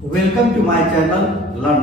Welcome to my channel learn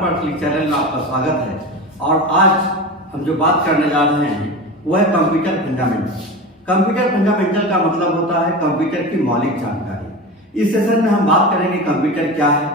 पढ़ channel में आपका स्वागत है। और आज हम जो बात करने जा रहे हैं वह है कंप्यूटर फंडामेंटल। कंप्यूटर फंडामेंटल का मतलब होता है कंप्यूटर की मौलिक जानकारी। इस सेशन में हम बात करेंगे कंप्यूटर क्या है,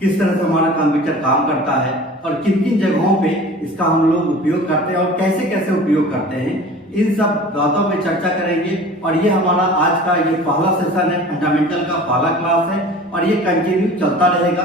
किस तरह से हमारा कंप्यूटर काम करता है और किन किन जगहों पे इसका हम लोग उपयोग करते हैं और कैसे कैसे उपयोग करते हैं, इन सब बातों पे चर्चा करेंगे। और ये हमारा आज का ये पहला सेशन है, फंडामेंटल का पहला क्लास है और ये कंटिन्यू चलता रहेगा।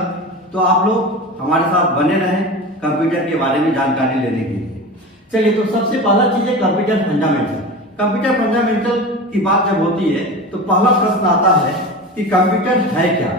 तो आप लोग हमारे साथ बने रहें कंप्यूटर के बारे में जानकारी लेने के लिए। चलिए, तो सबसे पहला चीज है कंप्यूटर फंडामेंटल। कंप्यूटर फंडामेंटल की बात जब होती है तो पहला प्रश्न आता है कि कंप्यूटर है क्या,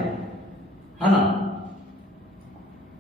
है ना।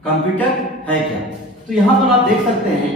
कंप्यूटर है क्या? तो यहां पर आप देख सकते हैं,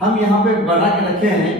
हम यहां पे बना के रखे हैं,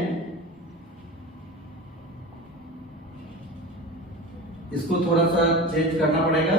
इसको थोड़ा सा चेंज करना पड़ेगा।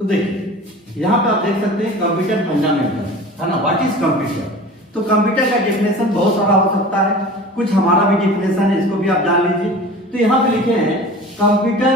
तो देखिए यहां पे आप देख सकते हैं कंप्यूटर फंडामेंटल, है ना। What is computer? तो कंप्यूटर का डेफिनेशन बहुत सारा हो सकता है, कुछ हमारा भी डेफिनेशन है, इसको भी आप जान लीजिए। तो यहां पे लिखे हैं computer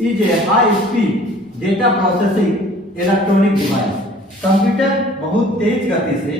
is A high speed data processing electronic device. Computer बहुत तेज गति से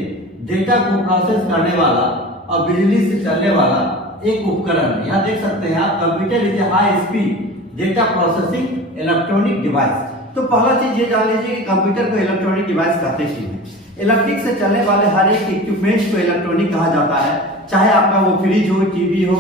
डेटा को प्रोसेस करने वाला और बिजली से चलने वाला एक उपकरण है। यहाँ देख सकते हैं आप, computer is A high speed data processing electronic device. तो पहला चीज ये जान लीजिए कि कंप्यूटर को इलेक्ट्रॉनिक डिवाइस कहते हैं। इलेक्ट्रिक से चलने वाले हर एक इक्विपमेंट को इलेक्ट्रॉनिक कहा जाता है, चाहे आपका वो फ्रिज हो, टीवी हो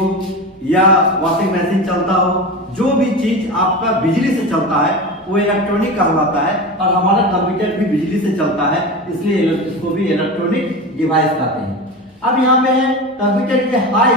या वॉशिंग मशीन चलता हो, जो भी चीज आपका बिजली से चलता है वो इलेक्ट्रॉनिक कहलाता है। और हमारा कंप्यूटर भी बिजली से चलता है, इसलिए इसको भी इलेक्ट्रॉनिक डिवाइस कहते हैं। अब यहाँ पे है कंप्यूटर के हाई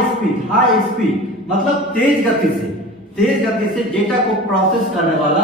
स्पीड मतलब तेज गति से डेटा को प्रोसेस करने वाला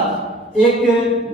एक,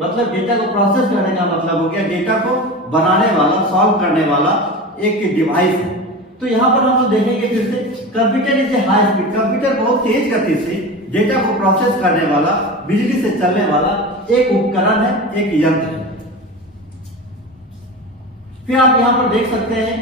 मतलब डेटा को प्रोसेस करने का मतलब हो गया डेटा को बनाने वाला, सॉल्व करने वाला एक डिवाइस है। तो यहाँ पर हम लोग देखेंगे फिर से, computer is A high speed, computer बहुत तेज गति से डेटा को प्रोसेस करने वाला, बिजली से चलने वाला एक उपकरण है, एक यंत्र है। फिर आप यहां पर देख सकते हैं,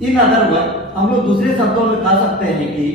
इन अदर वर्ड हम लोग दूसरे शब्दों में कह सकते हैं कि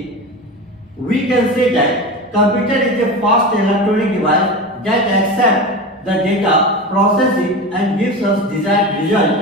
we can say that computer is a fast electronic device that accept the data processing and gives us desired result,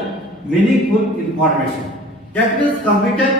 meaningful information. That means computer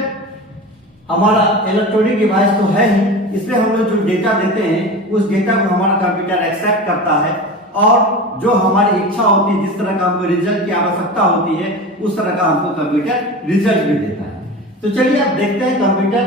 हमारा इलेक्ट्रॉनिक डिवाइस तो है ही, इसमें हम लोग जो डेटा देते हैं उस डेटा को हमारा कंप्यूटर एक्सेप्ट करता है और जो हमारी इच्छा होती है, जिस तरह का हमको रिजल्ट की आवश्यकता होती है, उस तरह का हमको कंप्यूटर रिजल्ट भी देता है। तो चलिए आप देखते हैं कंप्यूटर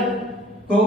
को।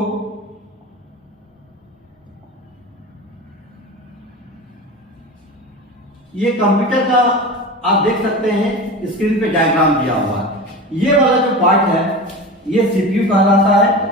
ये कंप्यूटर का आप देख सकते हैं, स्क्रीन पे डायग्राम दिया हुआ है। ये वाला जो पार्ट है ये सीपीयू कहलाता है।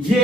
ये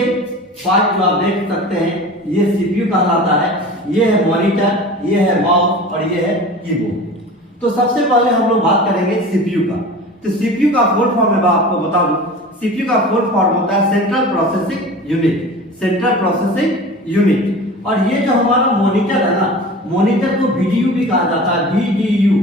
पार्ट जो आप देख सकते हैं ये सीपीयू कहलाता है। ये है मॉनिटर, ये है माउस और ये है कीबोर्ड। तो सबसे पहले हम लोग बात करेंगे सीपीयू का। तो सीपीयू का फुल फॉर्म मैं आपको बता दूं, सीपीयू का फुल फॉर्म होता है central processing unit, central processing unit. और ये जो हमारा मॉनिटर है ना, मॉनिटर को वीडीयू भी कहा जाता है, वीडीयू,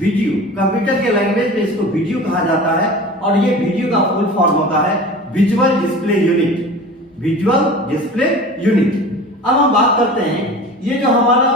वीडियो। कंप्यूटर के लैंग्वेज में इसको वीडियो कहा जाता है। और ये वीडियो का फुल फॉर्म होता है visual display unit, visual display unit. अब हम बात करते हैं, ये जो हमारा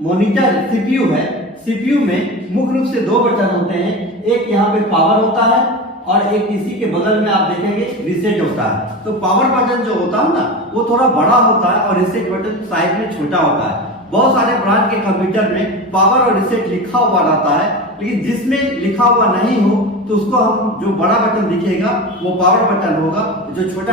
मॉनिटर सीपीयू है, सीपीयू में मुख्य रूप से दो बटन होते हैं, एक यहाँ पे पावर होता है और एक इसी के बगल में आप देखेंगे रीसेट होता है। तो पावर बटन जो होता है ना वो थोड़ा बड़ा होता है और रीसेट बटन साइज में छोटा होता है। बहुत सारे ब्रांड के कंप्यूटर में पावर और रीसेट लिखा हुआ रहता है, लेकिन जिसमें लिखा हुआ नहीं हो तो उसको हम, जो बड़ा बटन दिखेगा वो पावर बटन होगा, जो छोटा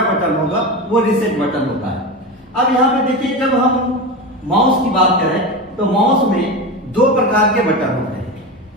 बटन होगा वो रीसेट बटन होता है। अब यहाँ पे देखिए, जब हम माउस की बात करें तो माउस में दो प्रकार के बटन होते हैं,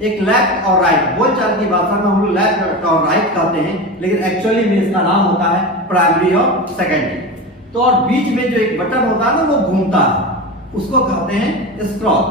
एक लेफ्ट और राइट। बोलचाल की भाषा में हम लोग लेफ्ट और राइट कहते हैं, लेकिन एक्चुअली में इसका नाम होता है प्राइमरी और सेकेंडरी। तो और बीच में जो एक बटन होता है ना वो घूमता है, उसको कहते हैं स्क्रॉल।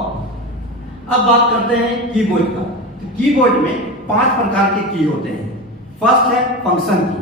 अब बात करते हैं कीबोर्ड का। तो कीबोर्ड में 5 प्रकार के की होते हैं। फर्स्ट है फंक्शन की,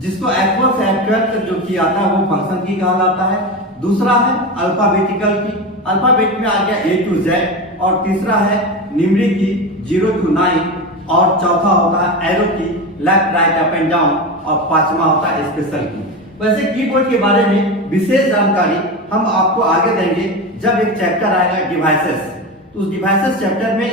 जिसको F1 से F12 तक जो की आता है वो फंक्शन की कहलाता है। दूसरा है अल्फाबेटिकल की, अल्फाबेट में आ गया A to Z। और तीसरा है न्यूमेरिक की 0 to 9 और चौथा होता है एरो की left right up and down, और पांचवा होता है स्पेशल की। वैसे कीबोर्ड के बारे में विशेष जानकारी हम आपको आगे देंगे जब एक चैप्टर आएगा डिवाइसेस। तो उस डिवाइसेस चैप्टर में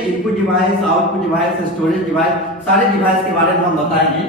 input device, output device, storage device, सारे डिवाइस के बारे में हम बताएंगे।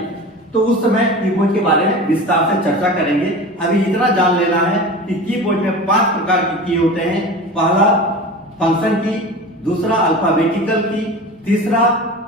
तो उस समय कीबोर्ड के बारे में विस्तार से चर्चा करेंगे। अभी इतना जान लेना है कि कीबोर्ड में 5 प्रकार की की होते हैं। पहला फंक्शन की, दूसरा अल्फाबेटिकल की, तीसरा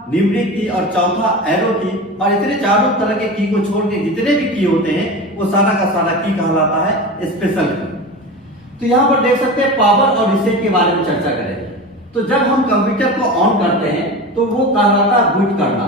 न्यूमेरिक की, और चौथा एरो की। और इतने चारों तरह के की को छोड़ के जितने भी की होते हैं वो सारा का सारा की कहलाता है स्पेशल की। तो यहाँ पर देख सकते हैं पावर और रीसेट के बारे में चर्चा करेंगे। तो जब हम कंप्यूटर को ऑन करते हैं तो वो कहलाता है बूट करना।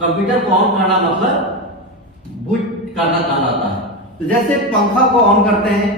कंप्यूटर को ऑन करना मतलब बूट करना कहलाता है। तो जैसे पंखा को ऑन करते हैं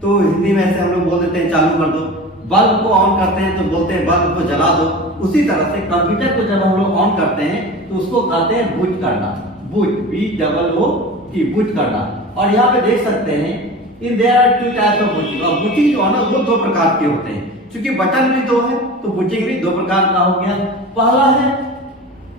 तो हिंदी में ऐसे हम लोग बोल देते हैं चालू कर दो, बल्ब को ऑन करते हैं तो बोलते हैं बल्ब को जला दो। उसी तरह से कंप्यूटर को जब हम लोग ऑन करते हैं तो उसको कहते हैं बूट करना, बूट, BOOT, बूट करना। और यहाँ पे देख सकते हैं in there are 2 types of booting. और बूटिंग जो है ना वो 2 प्रकार के होते हैं। क्योंकि बटन भी 2 है तो बूटिंग भी 2 प्रकार का हो गया। पहला है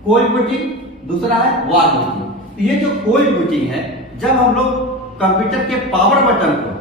कोल्ड बूटिंग, दूसरा है वार्म बूटिंग। ये जो कोल्ड बूटिंग है, जब हम लोग कंप्यूटर के पावर बटन को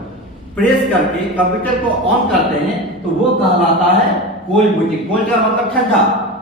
प्रेस करके कंप्यूटर को ऑन करते हैं तो वो कहलाता है कोल्ड बूटिंग। कोल्ड का मतलब ठंडा।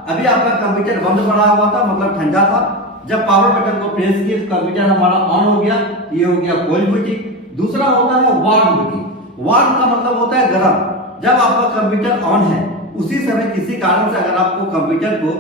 अभी आपका कंप्यूटर बंद पड़ा हुआ था मतलब ठंडा था। जब पावर बटन को प्रेस किए तो कंप्यूटर हमारा ऑन हो गया, ये हो गया कोल्ड बूटिंग। दूसरा होता है वार्म बूटिंग। वार्म का मतलब होता है गर्म। जब आपका कंप्यूटर ऑन है उसी समय किसी कारण से अगर आपको कंप्यूटर को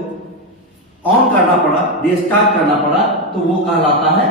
ऑन करना पड़ा, रीस्टार्ट करना पड़ा, तो वो कहलाता है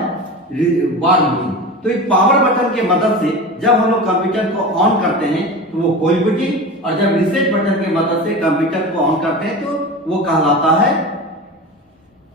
वार्म बूटिंग। तो एक पावर बटन के मदद से जब हम लोग कंप्यूटर को ऑन करते हैं तो वो कोल्ड बूटिंग, और जब रीसेट बटन के मदद से कंप्यूटर को ऑन करते हैं तो वो कहलाता है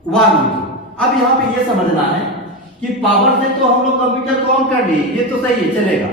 वार्म बूटिंग। अब यहाँ पे ये समझना है कि पावर से तो हम लोग कंप्यूटर को ऑन कर लिए, ये तो सही है, चलेगा,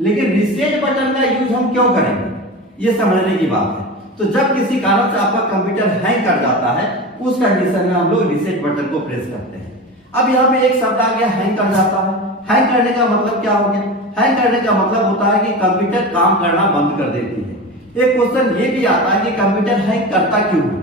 लेकिन रीसेट बटन का यूज हम क्यों करेंगे, ये समझने की बात है। तो जब किसी कारण से आपका कंप्यूटर हैंग कर जाता है उस कंडीशन में हम लोग रीसेट बटन को प्रेस करते हैं। अब यहाँ पे एक शब्द आ गया हैंग कर जाता है। हैंग करने का मतलब क्या हो गया? हैंग करने का मतलब होता है कि कंप्यूटर काम करना बंद कर देती है। एक क्वेश्चन ये भी आता है कि कंप्यूटर हैंग करता क्यों है?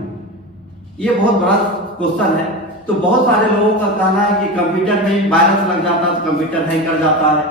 ये बहुत बड़ा क्वेश्चन है। तो बहुत सारे लोगों का कहना है कि कंप्यूटर में वायरस लग जाता है तो कंप्यूटर हैंग कर जाता है।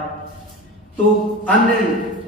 तो अन्य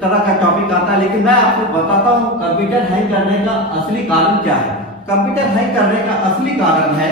तरह का टॉपिक आता है, लेकिन मैं आपको बताता हूं कंप्यूटर हैंग करने का असली कारण क्या है। कंप्यूटर हैंग करने का असली कारण है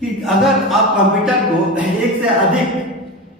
कि अगर आप कंप्यूटर को एक से अधिक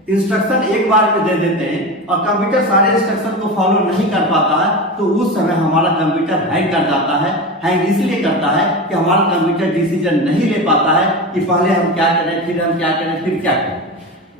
इंस्ट्रक्शन एक बार में दे देते हैं और कंप्यूटर सारे इंस्ट्रक्शन को फॉलो नहीं कर पाता है तो उस समय हमारा कंप्यूटर हैंग कर जाता है। हैंग इसलिए करता है कि हमारा कंप्यूटर डिसीजन नहीं ले पाता है कि पहले हम क्या करें, फिर हम क्या करें, फिर क्या करें।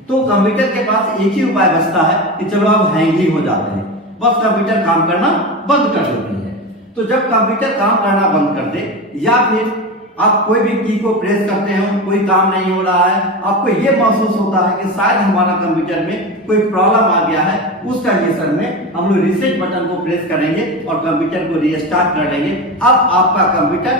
तो कंप्यूटर के पास एक ही उपाय बचता है कि चलो अब हैंग ही हो जाते हैं, बस कंप्यूटर काम करना बंद कर देती है। तो जब कंप्यूटर काम करना बंद कर दे या फिर आप कोई भी की को प्रेस करते हो, कोई काम नहीं हो रहा है, आपको ये महसूस होता है कि शायद हमारा कंप्यूटर में कोई प्रॉब्लम आ गया है, उस कंडीशन में हम लोग रीसेट बटन को प्रेस करेंगे और कंप्यूटर को रीस्टार्ट कर लेंगे। अब आपका कंप्यूटर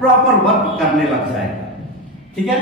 प्रॉपर वर्क करने लग जाएगा। ठीक है।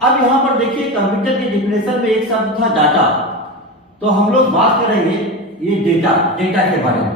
अब यहाँ पर देखिए कंप्यूटर के डिफिनेशन में एक शब्द था डाटा। तो हम लोग बात करेंगे ये डेटा के बारे में।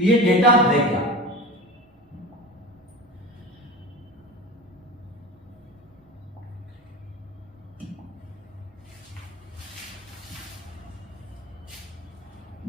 ये डेटा है क्या?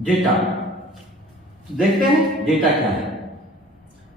डेटा, तो देखते हैं डेटा क्या है।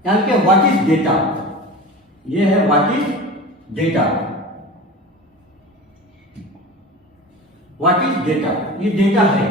यानी कि व्हाट इज डेटा, ये है what is data. What is data, ये डेटा है।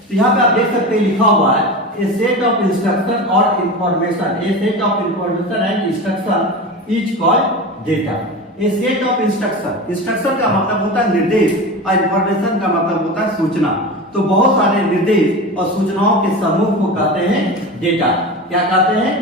तो यहाँ पे आप देख सकते हैं लिखा हुआ है ए सेट ऑफ इंस्ट्रक्शन और information, A set of information and instruction is called data. A set of instruction, instruction का मतलब होता है निर्देश और इंफॉर्मेशन का मतलब होता है सूचना। तो बहुत सारे निर्देश और सूचनाओं के समूह को कहते हैं डेटा। क्या कहते हैं?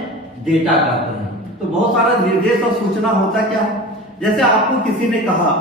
डेटा कहते हैं। तो बहुत सारा निर्देश और सूचना होता क्या है? जैसे आपको किसी ने कहा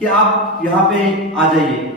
कि आप यहाँ पे आ जाइए,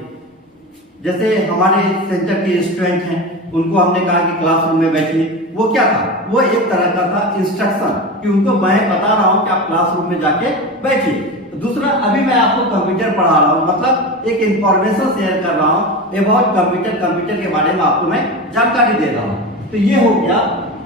जैसे हमारे सेंटर के स्टूडेंट हैं, उनको हमने कहा कि क्लासरूम में बैठिए। वो क्या था? वो एक तरह का था इंस्ट्रक्शन कि उनको मैं बता रहा हूँ कि आप क्लासरूम में जाके बैठिए। दूसरा, अभी मैं आपको कंप्यूटर पढ़ा रहा हूँ, मतलब एक इंफॉर्मेशन शेयर कर रहा हूँ अबाउट कंप्यूटर के बारे में आपको मैं जानकारी दे रहा हूँ। तो ये हो गया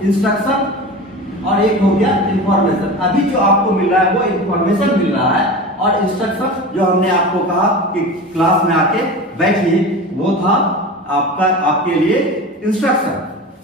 इंस्ट्रक्शन और एक हो गया इंफॉर्मेशन। अभी जो आपको मिल रहा है वो इंफॉर्मेशन मिल रहा है और इंस्ट्रक्शन जो हमने आपको कहा कि क्लास में आके बैठिए, वो था आपका आपके लिए इंस्ट्रक्शन।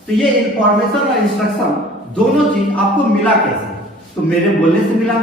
तो ये इंफॉर्मेशन और इंस्ट्रक्शन दोनों चीज आपको मिला कैसे? तो मेरे बोलने से मिला।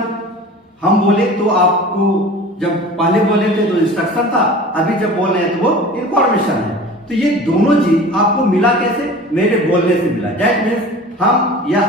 हम बोले तो आपको, जब पहले बोले थे तो इंस्ट्रक्शन था, अभी जब बोल रहे हैं तो वो इंफॉर्मेशन है। तो ये दोनों चीज आपको मिला कैसे? मेरे बोलने से मिला। दैट मीन्स हम या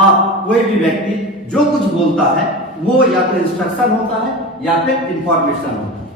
आप कोई भी व्यक्ति जो कुछ बोलता है वो या तो इंस्ट्रक्शन होता है या फिर इंफॉर्मेशन होता है।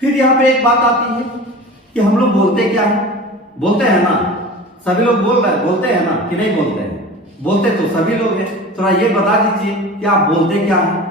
फिर यहाँ पे एक बात आती है कि हम लोग बोलते क्या है? बोलते हैं ना, सभी लोग बोलते हैं ना कि नहीं बोलते हैं? बोलते तो सभी लोग हैं। थोड़ा ये बता दीजिए कि आप बोलते क्या है?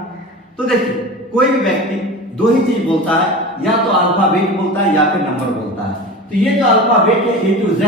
तो देखिए, कोई भी व्यक्ति दो ही चीज बोलता है, या तो अल्फाबेट बोलता है या फिर नंबर बोलता है। तो ये जो अल्फाबेट है A to Z,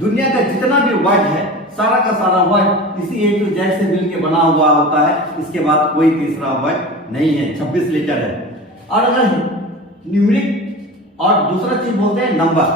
दुनिया का जितना भी वर्ड है सारा का सारा वर्ड इसी A to Z से मिलकर बना हुआ होता है। इसके बाद कोई तीसरा वर्ड नहीं है। 26 लेटर है। और अगर न्यूमेरिक और दूसरा चीज बोलते हैं नंबर,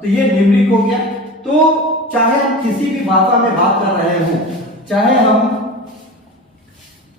तो ये न्यूमेरिक हो गया। तो चाहे हम किसी भी भाषा में बात कर रहे हो, चाहे हम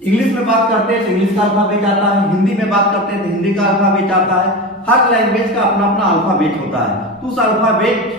इंग्लिश में बात करते हैं तो इंग्लिश का अल्फाबेट आता है, हिंदी में बात करते हैं तो हिंदी का अल्फाबेट आता है। हर लैंग्वेज का अपना अपना अल्फाबेट होता है। तो उस अल्फाबेट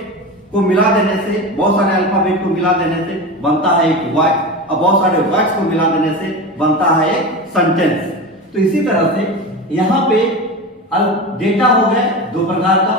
को मिला देने से, बहुत सारे अल्फाबेट को मिला देने से बनता है एक वर्ड, और बहुत सारे वर्ड्स को मिला देने से बनता है एक सेंटेंस। तो इसी तरह से यहाँ पे डेटा हो गए दो प्रकार का,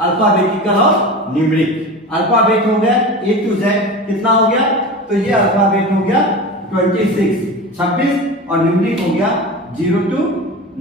अल्फाबेटिकल और न्यूमेरिक। अल्फाबेट हो गया A to Z, कितना हो गया? तो ये अल्फाबेट हो गया 26, और न्यूमेरिक हो गया 0 to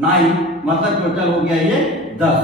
9, मतलब टोटल हो गया ये 10।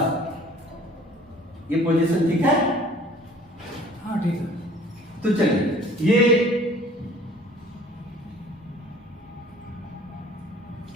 ये पोजीशन ठीक है? हाँ ठीक है। तो चलिए ये,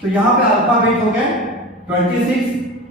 तो यहां पे अल्फाबेट हो गए 26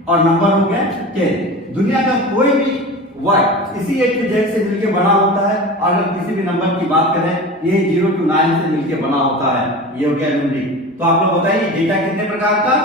और नंबर हो गए 10। दुनिया का कोई भी वर्ड इसी A to Z से मिलकर बना होता है। अगर किसी भी नंबर की बात करें, ये 0 to 9 से मिलकर बना होता है। ये हो गया न्यूमेरिक। तो आप लोग बताइए डेटा कितने प्रकार का?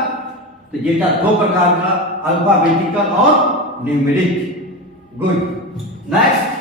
तो डेटा दो प्रकार का, अल्फाबेटिकल और न्यूमेरिक। गुड। नेक्स्ट,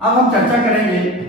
अब हम चर्चा करेंगे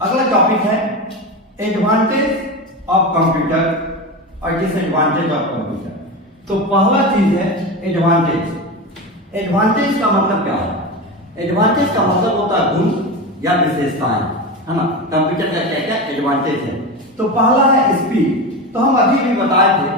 अगला टॉपिक है एडवांटेज ऑफ कंप्यूटर और डिसएडवांटेज ऑफ कंप्यूटर। तो पहला चीज है एडवांटेज। एडवांटेज का मतलब क्या है? एडवांटेज का मतलब होता है गुण या विशेषताएं, है ना। कंप्यूटर का क्या क्या एडवांटेज है? तो पहला है स्पीड। तो हम अभी भी बताए थे,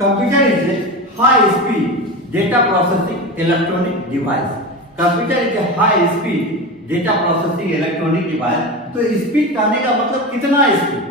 computer is A high speed data processing electronic device. Computer is A high speed data processing electronic device. तो स्पीड कहने का मतलब कितना स्पीड,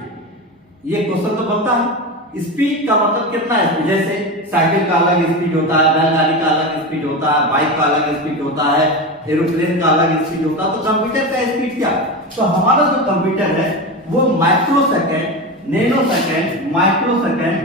ये क्वेश्चन तो बनता है। स्पीड का मतलब कितना स्पीड? जैसे साइकिल का अलग स्पीड होता है, बैलगाड़ी का अलग स्पीड होता है, बाइक का अलग स्पीड होता है, एरोप्लेन का अलग स्पीड होता है। तो कंप्यूटर का स्पीड क्या? तो हमारा जो कंप्यूटर है वो micro second, nano second, micro second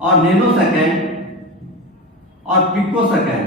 और नैनो सेकेंड और पिको सेकेंड,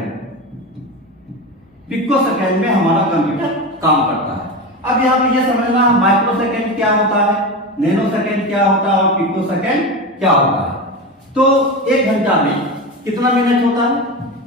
पिको सेकेंड में हमारा कंप्यूटर काम करता है। अब यहाँ पे ये समझना है माइक्रो सेकेंड क्या होता है, नैनो सेकेंड क्या होता है और पिको सेकेंड क्या होता है। तो एक घंटा में कितना मिनट होता है?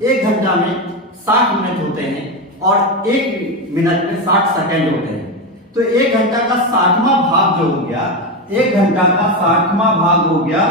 एक घंटा में 60 मिनट होते हैं और एक मिनट में 60 सेकेंड होते हैं। तो एक घंटा का 60वां भाग जो हो गया, एक घंटा का 60वां भाग हो गया,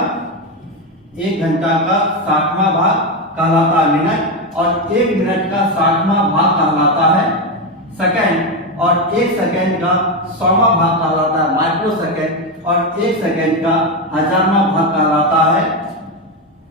एक घंटा का 60वां भाग कहलाता है मिनट, और एक मिनट का 60वां भाग कहलाता है सेकेंड, और एक सेकेंड का 100वां भाग कहलाता है माइक्रो सेकेंड, और एक सेकेंड का 1000वां भाग कहलाता है,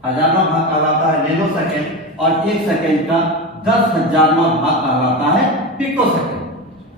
1000वां भाग कहलाता है नैनो सेकेंड, और एक सेकेंड का 10,000वां भाग कहलाता है पिको सेकेंड।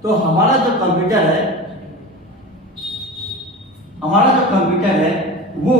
तो हमारा जो कंप्यूटर है वो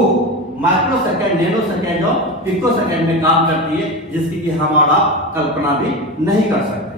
माइक्रो सेकेंड, नैनो सेकेंड और पिको सेकेंड में काम करती है, जिसकी कि हमारा कल्पना भी नहीं कर सकते।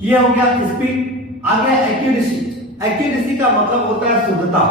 ये हो गया स्पीड। आ गया एक्यूरेसी। एक्यूरेसी का मतलब होता है शुद्धता।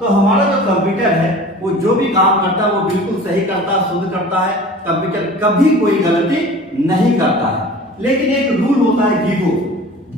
तो हमारा जो कंप्यूटर है वो जो भी काम करता है वो बिल्कुल सही करता है, शुद्ध करता है। कंप्यूटर कभी कोई गलती नहीं करता है। लेकिन एक रूल होता है गीगो,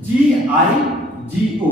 GIGO।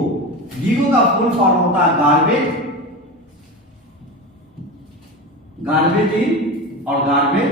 गीगो का फुल फॉर्म होता है गार्बेज, गार्बेज इन और गार्बेज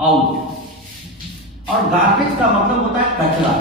आउट। और गार्बेज का मतलब होता है कचरा।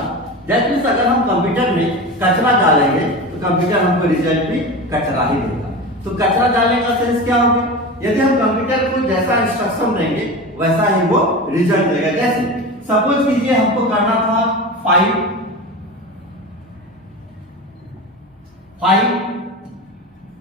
दैट मीन्स अगर हम कंप्यूटर में कचरा डालेंगे तो कंप्यूटर हमको रिजल्ट भी कचरा ही देगा। तो कचरा डालने का सेंस क्या होगा? यदि हम कंप्यूटर को जैसा इंस्ट्रक्शन देंगे वैसा ही वो रिजल्ट देगा। जैसे सपोज कीजिए हमको करना था 5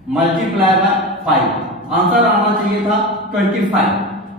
मल्टीप्लाई बाय 5, आंसर आना चाहिए था 25,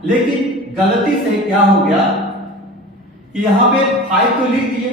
लेकिन गलती से क्या हो गया कि यहाँ पे 5 तो लिख दिए,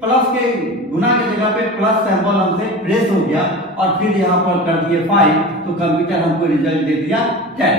प्लस के गुना के जगह पे प्लस सिंबल हमसे प्रेस हो गया और फिर यहाँ पर कर दिए 5, तो कंप्यूटर हमको रिजल्ट दे दिया 10।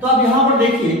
तो अब यहाँ पर देखिए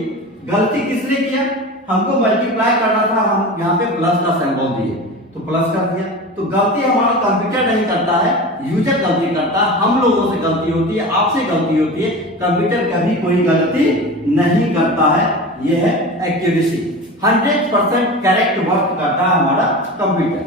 गलती किसने किया? हमको मल्टीप्लाई करना था, हम यहाँ पे प्लस का सिंबल दिए तो प्लस कर दिया। तो गलती हमारा कंप्यूटर नहीं करता है, यूजर गलती करता है, हम लोगों से गलती होती है, आपसे गलती होती है। कंप्यूटर कभी कोई गलती नहीं करता है। यह है एक्यूरेसी, 100% करेक्ट वर्क करता है हमारा कंप्यूटर।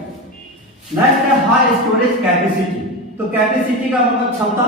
नेक्स्ट है हाई स्टोरेज कैपेसिटी। तो कैपेसिटी का मतलब क्षमता,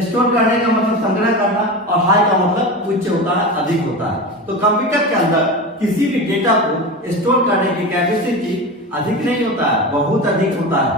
स्टोर करने का मतलब संग्रह करना, और हाई का मतलब उच्च होता है, अधिक होता है। तो कंप्यूटर के अंदर किसी भी डेटा को स्टोर करने की कैपेसिटी अधिक नहीं होता है, बहुत अधिक होता है।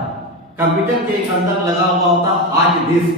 कंप्यूटर के अंदर लगा हुआ होता है हार्ड डिस्क।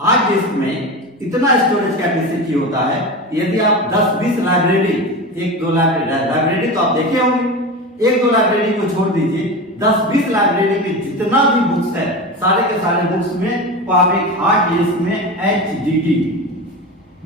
हार्ड डिस्क में इतना स्टोरेज कैपेसिटी होता है, यदि आप 10-20 लाइब्रेरी, 1-2 लाइब्रेरी तो आप देखे होंगे, 1-2 लाइब्रेरी को छोड़ दीजिए, 10-20 लाइब्रेरी में जितना भी बुक्स है सारे के सारे बुक्स में वो आप एक हार्ड डिस्क में HDD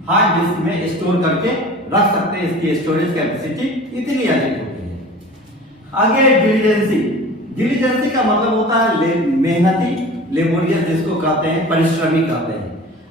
हार्ड डिस्क में स्टोर करके रख सकते हैं। इसकी स्टोरेज कैपेसिटी इतनी अधिक होती है। आगे डिलीजेंसी। डिलीजेंसी का मतलब होता है मेहनती, लेबोरियस जिसको कहते हैं, परिश्रमी कहते हैं।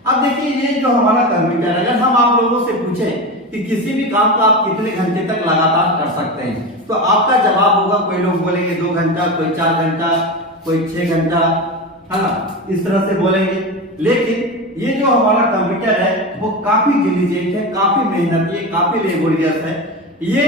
अब देखिए ये जो हमारा कंप्यूटर, अगर हम आप लोगों से पूछें कि किसी भी काम को आप कितने घंटे तक लगातार कर सकते हैं, तो आपका जवाब होगा, कोई लोग बोलेंगे 2 घंटा, कोई 4 घंटा, कोई 6 घंटा, है ना, इस तरह से बोलेंगे। लेकिन ये जो हमारा कंप्यूटर है वो काफी डिलीजेंट है, काफी मेहनती है, काफी लेबोरियस है। ये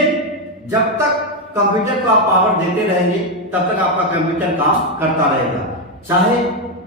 जब तक कंप्यूटर को आप पावर देते रहेंगे तब तक आपका कंप्यूटर काम करता रहेगा, चाहे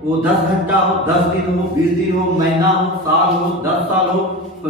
वो 10 घंटा हो, 10 दिन हो, 20 दिन हो, महीना हो, साल हो, 10 साल हो,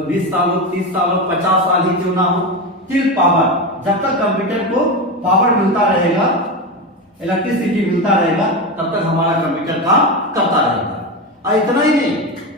20 साल हो, 30 साल हो, 50 साल ही क्यों ना हो, टिल पावर, जब तक कंप्यूटर को पावर मिलता रहेगा, इलेक्ट्रिसिटी मिलता रहेगा, तब तक हमारा कंप्यूटर काम करता रहेगा। और इतना ही नहीं,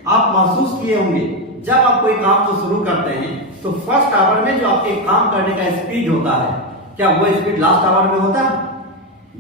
आप महसूस किए होंगे जब आप कोई काम को शुरू करते हैं तो फर्स्ट आवर में जो आपके काम करने का स्पीड होता है, क्या वो स्पीड लास्ट आवर में होता है?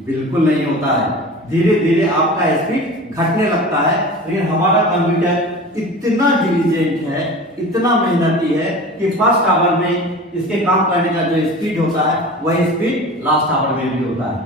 बिल्कुल नहीं होता है। धीरे धीरे आपका स्पीड घटने लगता है। लेकिन हमारा कंप्यूटर इतना डिलीजेंट है, इतना मेहनती है कि फर्स्ट आवर में इसके काम करने का जो स्पीड होता है वही स्पीड लास्ट आवर में भी होता है।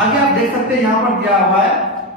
आगे आप देख सकते हैं यहाँ पर दिया हुआ है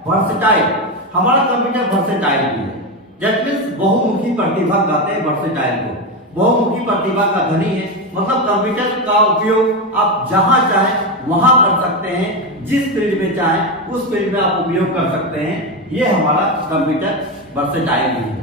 वर्सेटाइल। हमारा कंप्यूटर वर्सेटाइल भी है, दैट मींस बहुमुखी प्रतिभा कहते हैं वर्सेटाइल को। बहुमुखी प्रतिभा का धनी है, मतलब कंप्यूटर का उपयोग आप जहां चाहे वहां कर सकते हैं, जिस फील्ड में चाहे उस फील्ड में आप उपयोग कर सकते हैं। ये हमारा कंप्यूटर वर्सेटाइल भी है।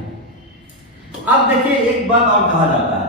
अब देखिए एक बात और कहा जाता है,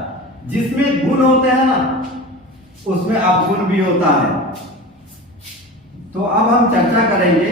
जिसमें गुण होते हैं ना उसमें अवगुण भी होता है। तो अब हम चर्चा करेंगे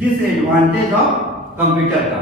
डिसएडवांटेज ऑफ कंप्यूटर का।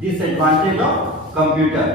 डिसएडवांटेज ऑफ कंप्यूटर,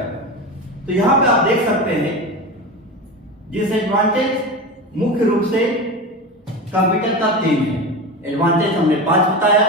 तो यहां पे आप देख सकते हैं डिसएडवांटेज मुख्य रूप से कंप्यूटर का 3 है। एडवांटेज हमने 5 बताया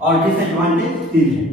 और डिसएडवांटेज 3 है।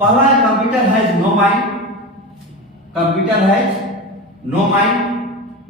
पहला है computer has no mind, computer has no mind.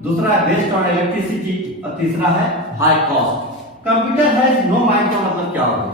दूसरा है बेस्ड ऑन इलेक्ट्रिसिटी और तीसरा है high cost. Computer has no mind का मतलब क्या होगा?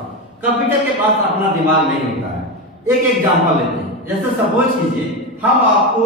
कंप्यूटर के पास अपना दिमाग नहीं होता है। एक एग्जांपल लेते हैं, जैसे सपोज कीजिए हम आपको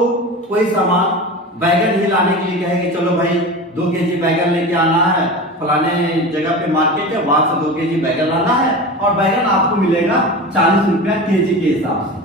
कोई सामान बैगन ही लाने के लिए कहेंगे, चलो भाई 2 केजी बैगन लेके आना है, फलाने जगह पे मार्केट है, वहां से 2 केजी बैगन लाना है और बैगन आपको मिलेगा 40 रुपया केजी के हिसाब से।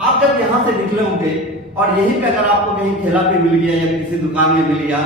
आप जब यहाँ से निकले होंगे और यहीं पे अगर आपको कहीं ठेला पे मिल गया या किसी दुकान में मिल गया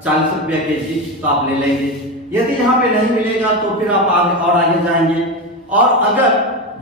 40 रुपया केजी, तो आप ले लेंगे। यदि यहाँ पे नहीं मिलेगा तो फिर आप आगे जाएंगे। और अगर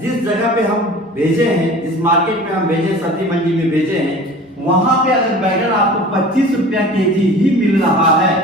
जिस जगह पे हम भेजे हैं, जिस मार्केट में हम भेजे, सब्जी मंडी में भेजे हैं, वहां पे अगर बैगन आपको 25 रुपया केजी ही मिल रहा है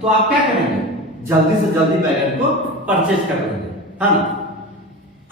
तो आप क्या करेंगे? जल्दी से जल्दी बैगन को परचेज कर लेंगे, है ना।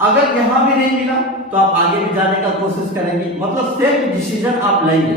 अगर यहां भी नहीं मिला तो आप आगे भी जाने का कोशिश करेंगे, मतलब सेल्फ डिसीजन आप लेंगे।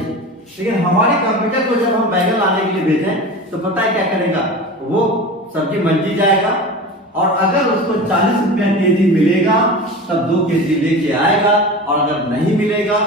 लेकिन हमारे कंप्यूटर को जब हम बैगन लाने के लिए भेजें तो पता है क्या करेगा, वो सब्जी मंडी जाएगा और अगर उसको 40 रुपया केजी मिलेगा तब 2 केजी लेके आएगा, और अगर नहीं मिलेगा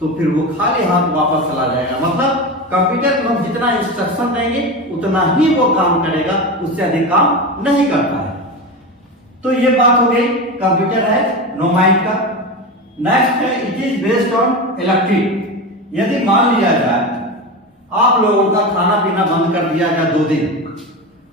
तो फिर वो खाली हाथ वापस चला जाएगा। मतलब कंप्यूटर को हम जितना इंस्ट्रक्शन देंगे उतना ही वो काम करेगा, उससे अधिक काम नहीं करता है। तो ये बात हो गई कंप्यूटर है नो माइंड का। नेक्स्ट है it is based on electric. यदि मान लिया जाए आप लोगों का खाना पीना बंद कर दिया जाए 2 दिन,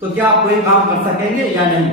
तो क्या आप कोई काम कर सकेंगे या नहीं?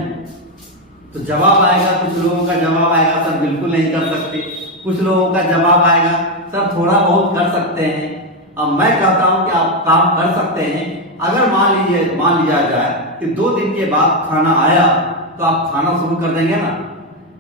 तो जवाब आएगा, कुछ लोगों का जवाब आएगा सर बिल्कुल नहीं कर सकते, कुछ लोगों का जवाब आएगा सर थोड़ा बहुत कर सकते हैं। अब मैं कहता हूं कि आप काम कर सकते हैं। अगर मान लिया जाए कि 2 दिन के बाद खाना आया तो आप खाना शुरू कर देंगे ना।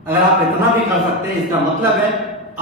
अगर आप इतना भी कर सकते हैं, इसका मतलब है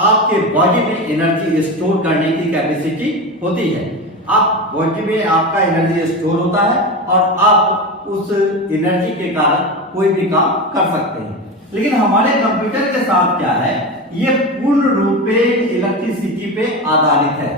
आपके बॉडी में एनर्जी स्टोर करने की कैपेसिटी होती है। आप बॉडी में आपका एनर्जी स्टोर होता है और आप उस एनर्जी के कारण कोई भी काम कर सकते हैं। लेकिन हमारे कंप्यूटर के साथ क्या है, ये पूर्ण रूप से इलेक्ट्रिसिटी पे आधारित है,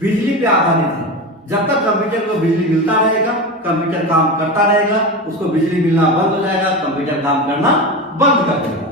बिजली पे आधारित है। जब तक कंप्यूटर को बिजली मिलता रहेगा कंप्यूटर काम करता रहेगा, उसको बिजली मिलना बंद हो जाएगा कंप्यूटर काम करना बंद कर देगा।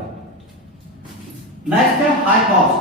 नेक्स्ट है हाई कॉस्ट।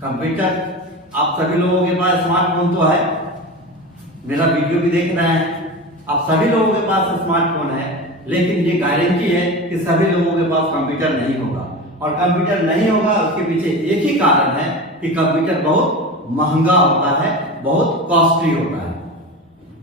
कंप्यूटर, आप सभी लोगों के पास स्मार्टफोन तो है, मेरा वीडियो भी देख रहे हैं, आप सभी लोगों के पास स्मार्टफोन है, लेकिन ये गारंटी है कि सभी लोगों के पास कंप्यूटर नहीं होगा। और कंप्यूटर नहीं होगा उसके पीछे एक ही कारण है कि कंप्यूटर बहुत महंगा होता है, बहुत कॉस्टली होता है,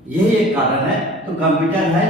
यही एक कारण है। तो कंप्यूटर है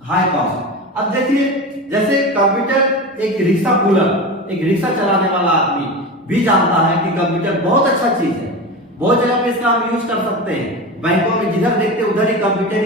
हाई कॉस्ट। अब देखिए जैसे कंप्यूटर एक रिक्शा पुलर, एक रिक्शा चलाने वाला आदमी भी जानता है कि कंप्यूटर बहुत अच्छा चीज है, बहुत जगह पे इसका हम यूज कर सकते हैं। बैंकों में जिधर देखते उधर ही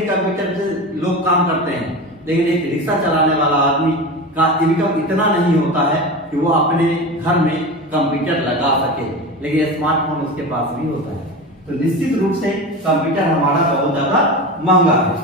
कंप्यूटर से लोग काम करते हैं। लेकिन एक रिक्शा चलाने वाला आदमी का इनकम इतना नहीं होता है कि वो अपने घर में कंप्यूटर लगा सके, लेकिन स्मार्टफोन उसके पास भी होता है। तो निश्चित रूप से कंप्यूटर हमारा बहुत ज्यादा महंगा है।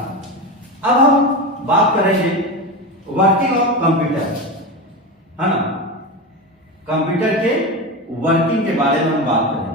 अब हम बात करेंगे वर्किंग ऑफ कंप्यूटर, है ना। कंप्यूटर के वर्किंग के बारे में हम बात करेंगे।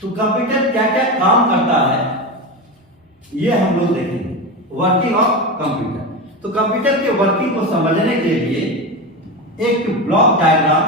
तो कंप्यूटर क्या क्या काम करता है ये हम लोग देखेंगे, वर्किंग ऑफ कंप्यूटर। तो कंप्यूटर के वर्किंग को समझने के लिए एक ब्लॉक डायग्राम,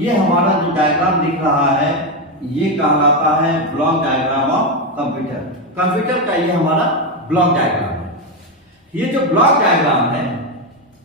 ये हमारा जो डायग्राम दिख रहा है ये कहलाता है block diagram of computer. Computer का ये हमारा ब्लॉक डायग्राम है। ये जो ब्लॉक डायग्राम है,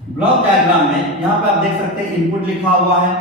ब्लॉक डायग्राम में यहाँ पे आप देख सकते हैं इनपुट लिखा हुआ है,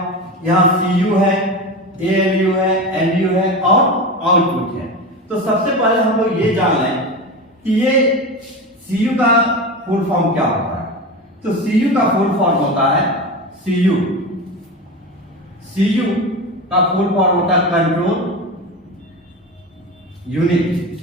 यहाँ सीयू है, एएलयू है, एलयू है और आउटपुट है। तो सबसे पहले हम लोग ये जान लें कि ये सीयू का फुल फॉर्म क्या होता है। तो सीयू का फुल फॉर्म होता है सीयू। सीयू का फुल फॉर्म होता है कंट्रोल यूनिट।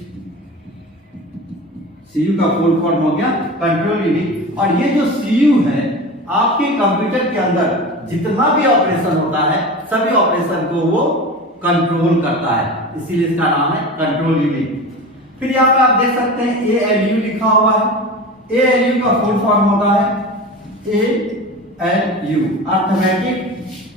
सीयू का फुल फॉर्म हो गया कंट्रोल यूनिट। और ये जो सीयू है आपके कंप्यूटर के अंदर जितना भी ऑपरेशन होता है सभी ऑपरेशन को वो कंट्रोल करता है, इसीलिए इसका नाम है कंट्रोल यूनिट। फिर यहाँ पे आप देख सकते हैं एएलयू लिखा हुआ है। एएलयू का फुल फॉर्म होता है ALU, arithmetic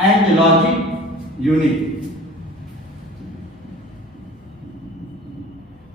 and logic unit.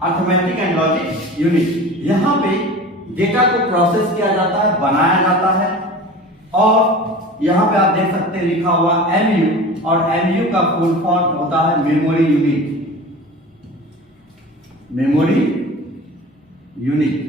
Arithmetic and logic unit, यहां पे डेटा को प्रोसेस किया जाता है, बनाया जाता है। और यहां पे आप देख सकते हैं लिखा हुआ एमयू, और एमयू का फुल फॉर्म होता है memory unit. Memory unit.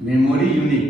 Memory unit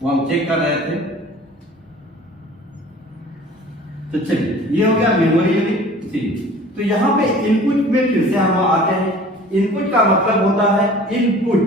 वो हम चेक कर रहे थे। तो चलिए ये हो गया मेमोरी यूनिट सी। तो यहां पे इनपुट में फिर से हम आते हैं। इनपुट का मतलब होता है इनपुट।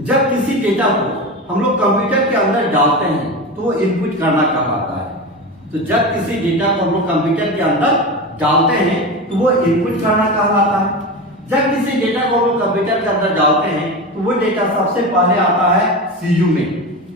जब किसी डेटा को हम लोग कंप्यूटर के अंदर डालते हैं तो वो इनपुट करना कहलाता है। तो जब किसी डेटा को हम लोग कंप्यूटर के अंदर डालते हैं तो वो इनपुट करना कहलाता है। जब किसी डेटा को हम लोग कंप्यूटर के अंदर डालते हैं तो वो डेटा सबसे पहले आता है सीयू में,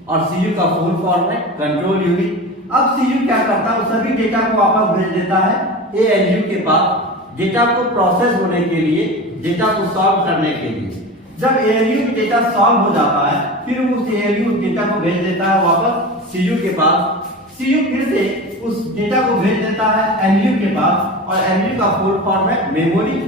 और सीयू का फुल फॉर्म है कंट्रोल यूनिट। अब सीयू क्या करता है, वो सभी डेटा को वापस भेज देता है एएलयू के पास। डेटा को प्रोसेस होने के लिए, डेटा को सॉल्व करने के लिए। जब ALU में डेटा सॉल्व हो जाता है, फिर उस ALU डेटा को भेज देता है वापस CU के पास। CU फिर से उस डेटा को भेज देता है MU के पास, और MU का फुल फॉर्म है मेमोरी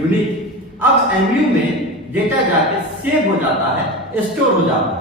यूनिट। अब MU में डेटा जाके सेव हो जाता है, स्टोर हो जाता है।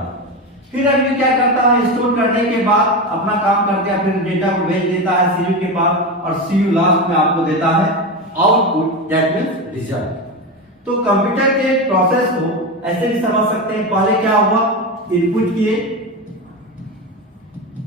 फिर MU क्या करता है, स्टोर करने के बाद अपना काम करके फिर डेटा को भेज देता है CU के पास, और CU लास्ट में आपको देता है आउटपुट, दैट मींस रिजल्ट। तो कंप्यूटर के प्रोसेस को ऐसे भी समझ सकते हैं। पहले क्या हुआ, इनपुट किए,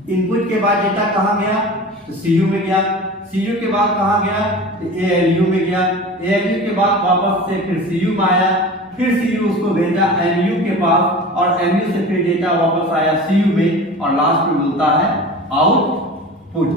इनपुट के बाद डेटा कहां गया, तो CU में गया। CU के बाद कहां गया, तो ALU में गया। ALU के बाद वापस से फिर CU में आया, फिर CU उसको भेजा MU के पास, और MU से फिर डेटा वापस आया CU में, और लास्ट में मिलता है आउटपुट।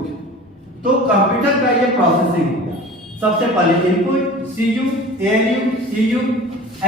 तो कंप्यूटर का ये प्रोसेसिंग हो गया। सबसे पहले input CU, ALU, CU,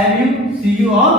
MU, CU और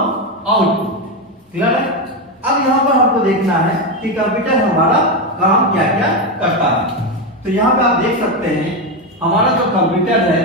आउटपुट। क्लियर है? अब यहाँ पर हमको देखना है कि कंप्यूटर हमारा काम क्या क्या करता है। तो यहाँ पे आप देख सकते हैं हमारा जो कंप्यूटर है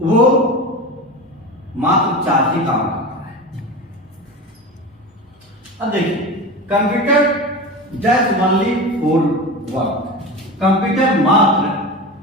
वो मात्र 4 ही काम करता है। अब देखिए, computer does only 4 work. Computer मात्र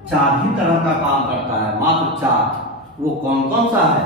4 ही तरह का काम करता है, मात्र 4। वो कौन कौन सा है,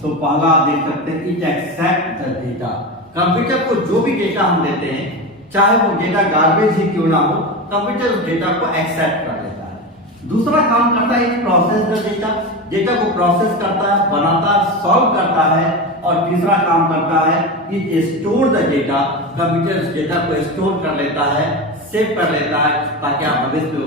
तो पहला आप देख सकते हैं, it accept the data. Computer को जो भी डेटा हम देते हैं, चाहे वो डेटा गार्बेज ही क्यों ना हो, कंप्यूटर उस डेटा को एक्सेप्ट कर लेता है। दूसरा काम करता है प्रोसेस द डेटा, डेटा को प्रोसेस करता है, बनाता है, सॉल्व करता है। और तीसरा काम करता है it store the data, computer उस डेटा को स्टोर कर लेता है, सेव कर लेता है, ताकि आप भविष्य में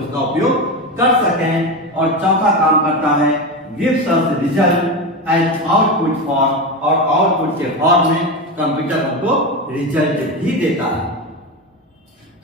उसका उपयोग कर सकें। और चौथा काम करता है gives us result and output form, और आउटपुट के फॉर्म में कंप्यूटर हमको रिजल्ट भी देता है।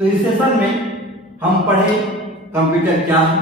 तो इस सेशन में हम पढ़े कंप्यूटर क्या है,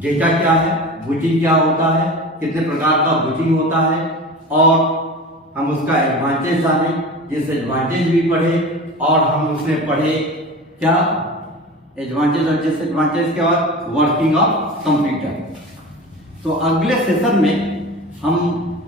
डेटा क्या है, बूटिंग क्या होता है, कितने प्रकार का बूटिंग होता है, और हम उसका एडवांटेज जाने, डिसएडवांटेज भी पढ़े, और हम उसमें पढ़े क्या एडवांटेज और डिसएडवांटेज के बाद वर्किंग ऑफ कंप्यूटर। तो अगले सेशन में हम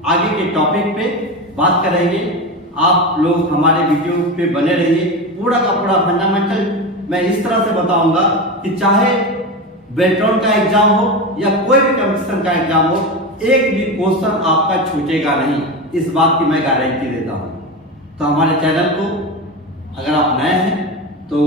आगे के टॉपिक पे बात करेंगे। आप लोग हमारे वीडियो पे बने रहिए। पूरा का पूरा फंडामेंटल मैं इस तरह से बताऊंगा कि चाहे बेल्ट्रॉन का एग्जाम हो या कोई भी कंपटीशन का एग्जाम हो, एक भी क्वेश्चन आपका छूटेगा नहीं, इस बात की मैं गारंटी देता हूं। तो हमारे चैनल को अगर आप नए हैं तो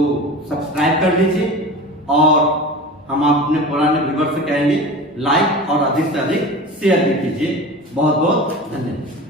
सब्सक्राइब कर लीजिए, और हम अपने पुराने व्यूअर से कहेंगे लाइक और अधिक से अधिक शेयर भी कीजिए। बहुत बहुत धन्यवाद।